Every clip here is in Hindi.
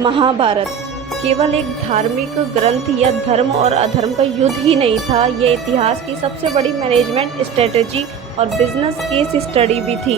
महाभारत केवल एक धार्मिक ग्रंथ या धर्म और अधर्म का युद्ध ही नहीं था, यह इतिहास की सबसे बड़ी मैनेजमेंट स्ट्रेटजी और बिजनेस केस स्टडी भी थी।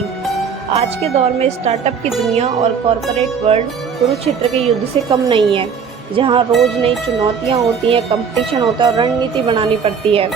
आज के दौर में स्टार्टअप की दुनिया और कॉरपोरेट वर्ल्ड कुरुक्षेत्र के युद्ध से कम नहीं है, जहां रोज नई चुनौतियां होती हैं, कंपटीशन होता है और रणनीति बनानी पड़ती है।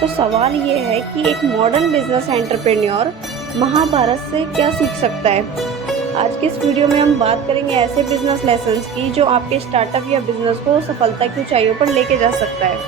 तो सवाल ये है कि एक मॉडर्न बिजनेस एंटरप्रेन्योर महाभारत से क्या सीख सकता है। आज के इस वीडियो में हम बात करेंगे ऐसे बिजनेस लेसन्स की जो आपके स्टार्टअप या बिजनेस को सफलता की ऊंचाइयों पर लेके जा सकता है।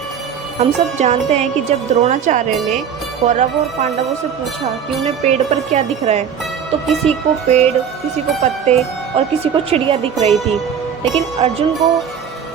हम सब जानते हैं कि जब द्रोणाचार्य ने कौरवों और पांडवों से पूछा कि उन्हें पेड़ पर क्या दिख रहा है, तो किसी को पेड़, किसी को पत्ते और किसी को चिड़िया दिख रही थी, लेकिन अर्जुन को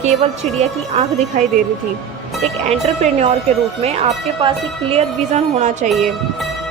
केवल चिड़िया की आंख दिखाई दे रही थी। एक एंटरप्रेन्योर के रूप में आपके पास एक क्लियर विजन होना चाहिए।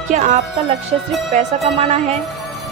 क्या आपका लक्ष्य सिर्फ पैसा कमाना है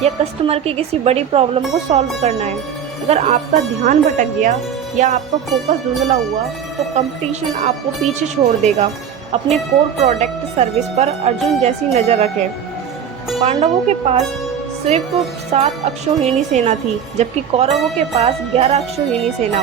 या कस्टमर की किसी बड़ी प्रॉब्लम को सॉल्व करना है? अगर आपका ध्यान भटक गया या आपका फोकस धुंधला हुआ तो कंपटीशन आपको पीछे छोड़ देगा। अपने कोर प्रोडक्ट सर्विस पर अर्जुन जैसी नज़र रखें। पांडवों के पास सिर्फ 7 अक्षौहिणी सेना थी, जबकि कौरवों के पास 11 अक्षौहिणी सेना।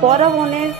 कौरवों ने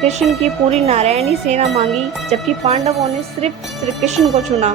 कृष्ण की पूरी नारायणी सेना मांगी, जबकि पांडवों ने सिर्फ श्री कृष्ण को चुना,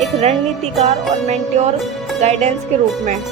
एक रणनीतिकार और मेंटोर गाइडेंस के रूप में।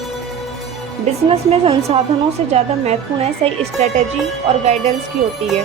बिजनेस में संसाधनों से ज़्यादा महत्वपूर्ण सही स्ट्रेटेजी और गाइडेंस की होती है।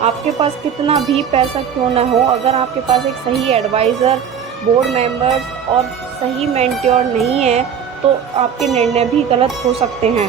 आपके पास कितना भी पैसा क्यों न हो, अगर आपके पास एक सही एडवाइज़र, बोर्ड मेंबर्स और सही मेंटोर नहीं है तो आपके निर्णय भी गलत हो सकते हैं।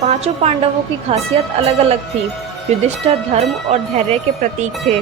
पांचों पांडवों की खासियत अलग अलग थी। युधिष्ठिर धर्म और धैर्य के प्रतीक थे।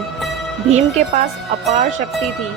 भीम के पास अपार शक्ति थी।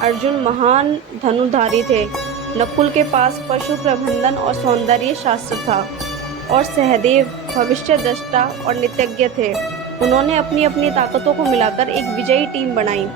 अर्जुन महान धनुधारी थे। नकुल के पास पशु प्रबंधन और सौंदर्य शास्त्र था और सहदेव भविष्य दृष्टा और नीतिज्ञ थे। उन्होंने अपनी अपनी ताकतों को मिलाकर एक विजयी टीम बनाई।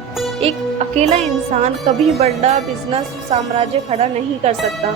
एक अकेला इंसान कभी बड़ा बिजनेस साम्राज्य खड़ा नहीं कर सकता।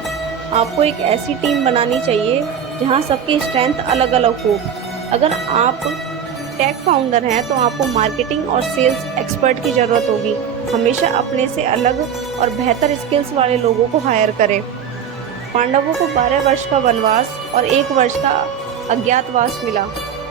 आपको एक ऐसी टीम बनानी चाहिए जहां सबकी स्ट्रेंथ अलग अलग हो। अगर आप टेक फाउंडर हैं तो आपको मार्केटिंग और सेल्स एक्सपर्ट की ज़रूरत होगी। हमेशा अपने से अलग और बेहतर स्किल्स वाले लोगों को हायर करें। पांडवों को 12 वर्ष का वनवास और 1 वर्ष का अज्ञातवास मिला।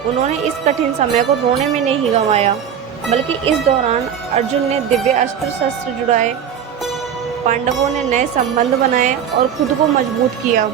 उन्होंने इस कठिन समय को रोने में नहीं गंवाया, बल्कि इस दौरान अर्जुन ने दिव्य अस्त्र शस्त्र जुड़ाए, पांडवों ने नए संबंध बनाए और खुद को मजबूत किया।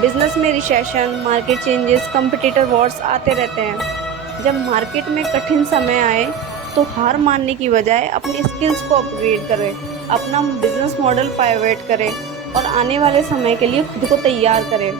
बिजनेस में recession, market changes, competitor Wars आते रहते हैं। जब मार्केट में कठिन समय आए तो हार मानने की बजाय अपने स्किल्स को अपग्रेड करें, अपना बिजनेस मॉडल पाइवट करें और आने वाले समय के लिए खुद को तैयार करें।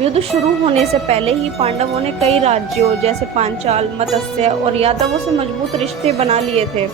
युद्ध शुरू होने से पहले ही पांडवों ने कई राज्यों जैसे पांचाल, मत्स्य और यादवों से मजबूत रिश्ते बना लिए थे।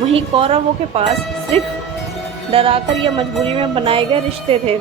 वहीं कौरवों के पास सिर्फ डराकर या मजबूरी में बनाए गए रिश्ते थे।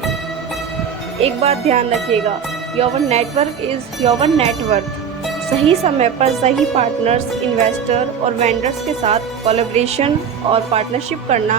एक बात ध्यान रखिएगा, your network is your net worth. सही समय पर सही पार्टनर्स, इन्वेस्टर और वेंडर्स के साथ कोलैबोरेशन और पार्टनरशिप करना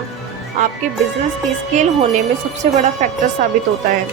आपके बिजनेस की स्केल होने में सबसे बड़ा फैक्टर साबित होता है।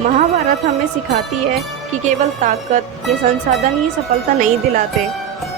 महाभारत हमें सिखाती है कि केवल ताकत या संसाधन ही सफलता नहीं दिलाते,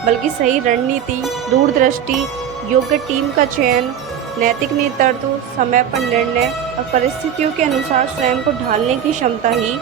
बल्कि सही रणनीति, दूरदृष्टि, योग्य टीम का चयन, नैतिक नेतृत्व, समय पर निर्णय और परिस्थितियों के अनुसार स्वयं को ढालने की क्षमता ही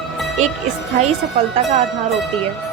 एक स्थायी सफलता का आधार होती है।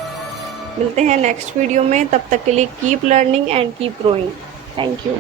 मिलते हैं नेक्स्ट वीडियो में, तब तक के लिए keep learning and keep growing. Thank you.